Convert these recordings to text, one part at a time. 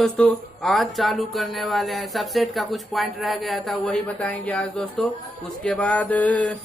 दोस्तों आज चालू करने वाले हैं। सबसेट का कुछ पॉइंट रह गया था वही बताएंगे आज दोस्तों। उसके बाद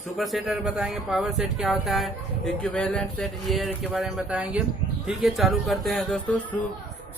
सुपर सेटर बताएंगे, पावर सेट क्या होता है, इक्विवेलेंट सेट ये के बारे में बताएंगे। ठीक है, चालू करते हैं दोस्तों।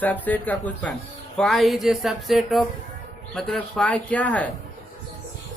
सबसेट का कुछ point. Phi is a subset of, मतलब फाई क्या है?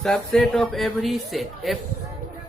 Subset of every set.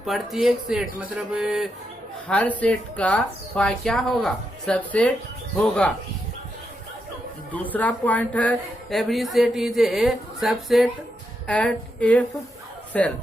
प्रत्येक सेट मतलब हर सेट का फाई क्या होगा? सबसेट होगा। दूसरा पॉइंट है every set is a subset at itself.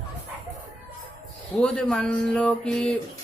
खुद मान लो कि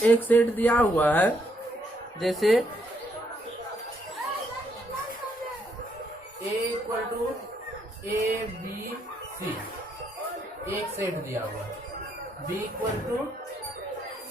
एक सेट दिया हुआ है, जैसे A equal to A B C, एक सेट दिया हुआ है। B equal to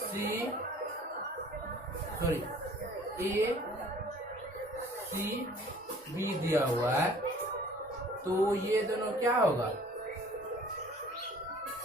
C, sorry A C B दिया हुआ है, तो ये दोनों क्या होगा?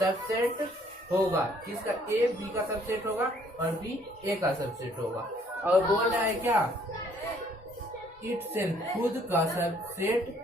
सबसेट होगा। किसका? ए बी का सबसेट होगा और बी ए का सबसेट होगा। और बोल रहा है क्या? इट सेल्फ, खुद का सबसेट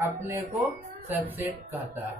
अपने को सबसेट कहता है।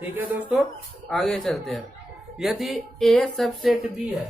ठीक है दोस्तों, आगे चलते हैं। यदि ए सबसेट बी है,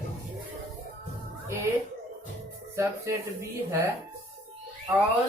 ए सबसेट बी है और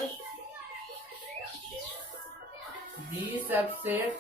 बी सबसेट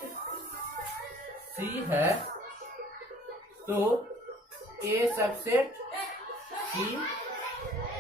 सी है, तो ए सबसेट सी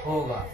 होगा।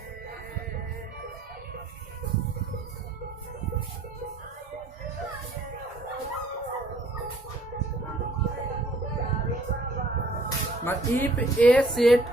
If a set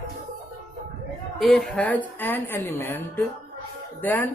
A has an element, then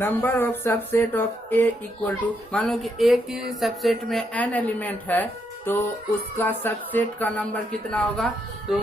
number of subset of A equal to, मान लो कि A की सबसेट में n एलिमेंट है, तो उसका सबसेट का नंबर कितना होगा? तो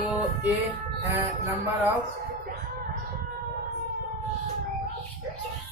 A number of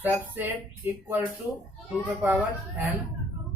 subset equal to 2 के पावर n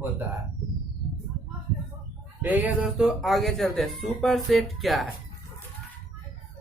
होता है। ठीक है दोस्तों, आगे चलते हैं। सुपर सेट क्या है?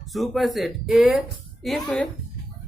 Super set if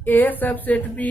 A subset B,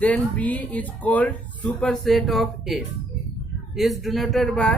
then B is called superset of A, is denoted by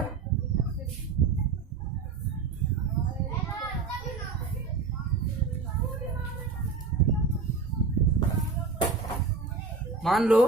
मान लो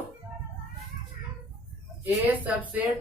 A सबसेट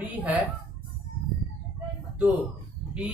B है, तो B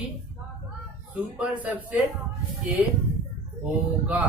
सुपर सबसेट A होगा।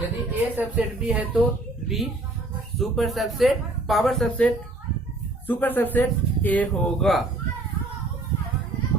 यदि A सबसेट B है तो B super subset, power subset, super subset A होगा।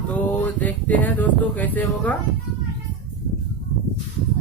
तो देखते हैं दोस्तों कैसे होगा।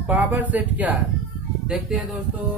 पावर सेट क्या है देखते हैं दोस्तों।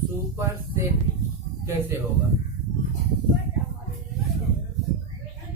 सुपर सेट कैसे होगा,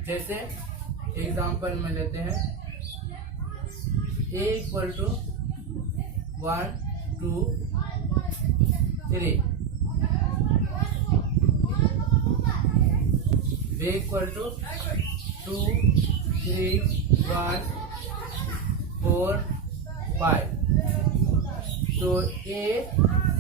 जैसे एग्जांपल में लेते हैं। A equal to 1 2 3, B equal to 2 3 1 4 5, तो A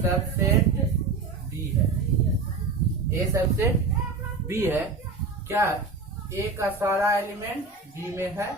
सबसेट B है। A सबसेट B है। क्या? A का सारा एलिमेंट B में है,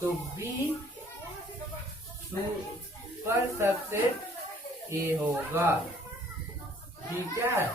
तो B सुपर सबसेट A होगा। B क्या है?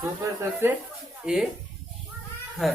सुपर सबसेट A है।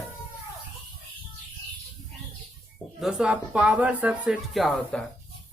दोस्तों आप पावर सबसेट क्या होता है?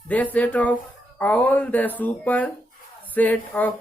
The set of all the super set of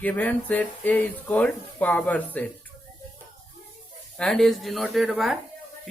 given set A is called power set and is denoted by P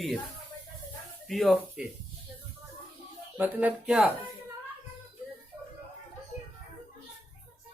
of A। मतलब क्या?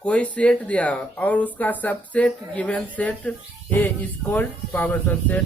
कोई सेट दिया और उसका subset given set A is called power subset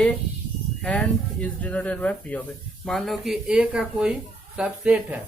A and is denoted by P of A। मान लो कि A का कोई सबसेट है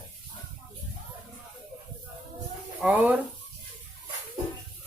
और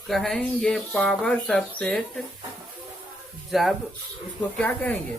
कहेंगे पावर सबसेट, जब उसको क्या कहेंगे?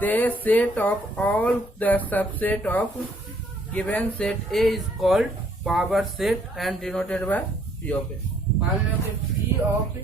The set of all the subset of given set A is called power set and denoted by P of A. मान लो कि पी ऑफ ए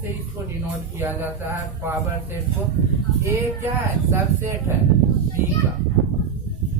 से इसको डिनोट किया जाता है पावर सेट को। ए क्या है? सबसेट है बी का।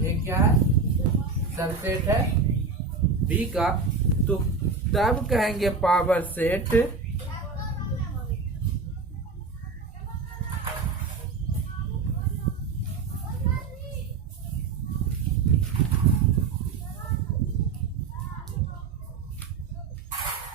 ए क्या है? सबसेट है बी का। तो तब कहेंगे पावर सेट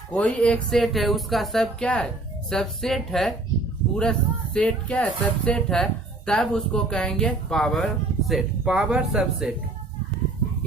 कोई एक सेट है, उसका सब क्या है? सबसेट है। पूरा सेट क्या है? सबसेट है। तब उसको कहेंगे power set, power subset.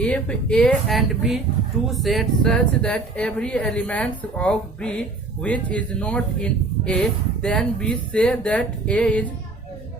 If A and B two sets such that every element of B which is not in A, then we say that A is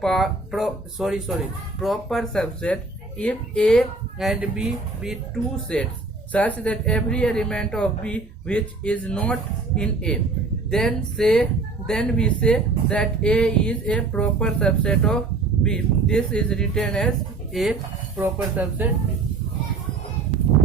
proper subset. If A and B be two sets such that every element of B which is not in A, then we say that A is a proper subset of B. This is written as a proper subset B.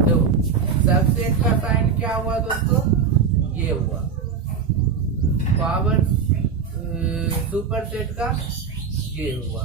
तो subset का sign क्या हुआ दोस्तों? ये हुआ। Power super set का ये हुआ।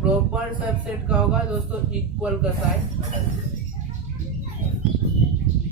प्रॉपर सबसेट का होगा दोस्तों इक्वल का साइन।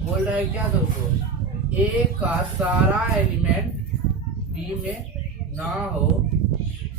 बोल रहा है क्या दोस्तों? ए का सारा एलिमेंट बी में ना हो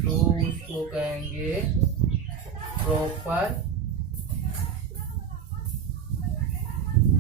तो उसको कहेंगे प्रॉपर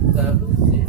सबसेट।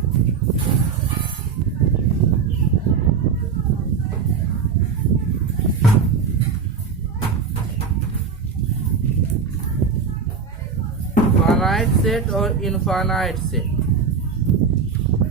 फाइनाइट सेट और इनफाइनाइट सेट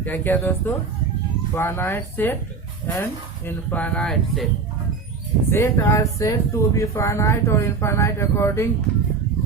क्या क्या दोस्तों? Finite set and infinite set. Set are set to be finite और infinite according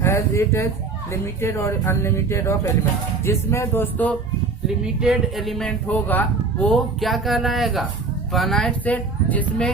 as it is limited और अनलिमिटेड ऑफ एलिमेंट। जिसमें दोस्तों लिमिटेड एलिमेंट होगा वो क्या कहलाएगा? Finite set. जिसमें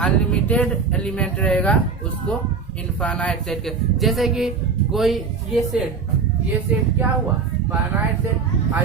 अनलिमिटेड एलिमेंट रहेगा उसको इनफाइनाइट सेट के। जैसे कि कोई ये सेट क्या हुआ? Finite set.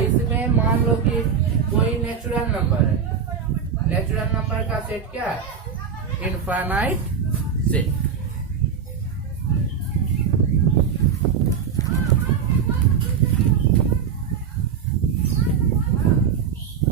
इसमें मान लो कि कोई नेचुरल नंबर है, नेचुरल नंबर का सेट क्या है? Infinite set.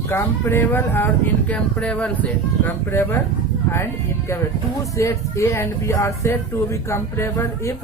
कंपेरेबल और incomparable set. Comparable and incomparable. Two sets A and B are said to be comparable if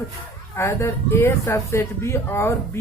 either A subset B or B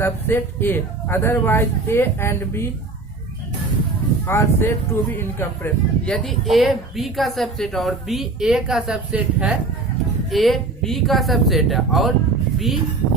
subset A. Otherwise A and B are said to be incomparable. यदि A B का subset और B A का subset है, A B का subset है और B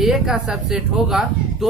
A का subset होगा तो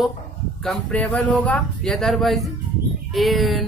कंपेरेबल होगा। अदरवाइज ए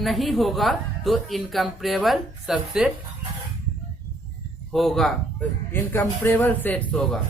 नहीं होगा तो इनकम्पेरेबल सबसेट होगा, इनकम्पेरेबल सेट्स होगा।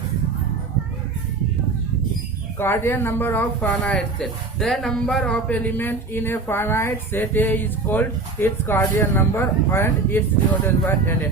Cardian number of finite set. The number of element in a finite set A is called its Cardian number and it's denoted by Na.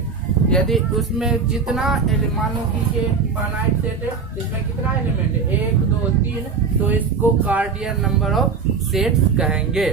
यदि उसमें जितना मान लो कि ये फाइनाइट सेट है, इसमें कितना एलिमेंट है? 1 2 3, तो इसको कार्डियन नंबर ऑफ सेट्स कहेंगे।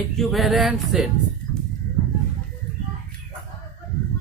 Equivalent sets.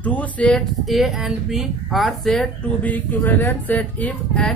Two sets A and B are said to be equivalent set if Na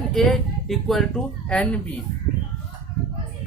equal to Nb.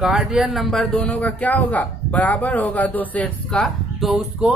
Cardinal number दोनों का क्या होगा? बराबर होगा दो सेट्स का, तो उसको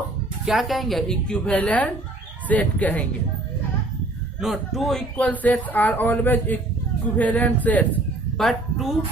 क्या कहेंगे? इक्विवेलेंट सेट कहेंगे। No, two equal sets are always equivalent sets, but two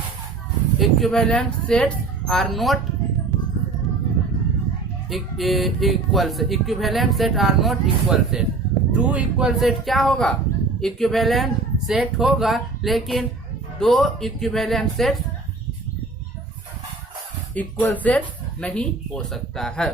equivalent sets are not equal set. Equivalent set are not equal set. Two equal set क्या होगा? इक्विवेलेंट सेट होगा, लेकिन दो इक्विवेलेंट सेट इक्वल सेट नहीं हो सकता है।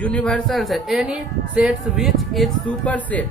Universal set. Any sets which is super set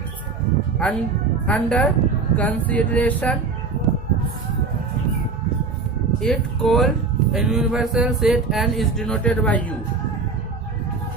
under consideration it called universal set and is denoted by you.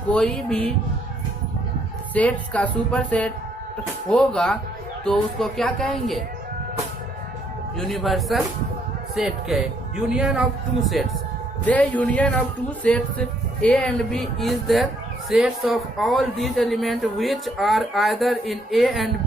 कोई भी सेट्स का सुपर सेट होगा तो उसको क्या कहेंगे? यूनिवर्सल सेट के union of two sets. The union of two sets A and B is the sets of all these elements which are either in A and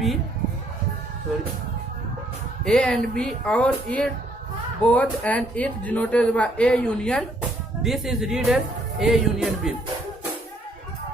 B or it both, and it denoted by A union. This is read as A union B।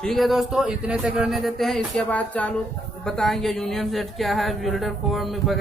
ठीक है दोस्तों, इतने तक करने देते हैं। इसके बाद चालू बताएंगे यूनियन सेट क्या है, बिल्डर फॉर्म वगैरह।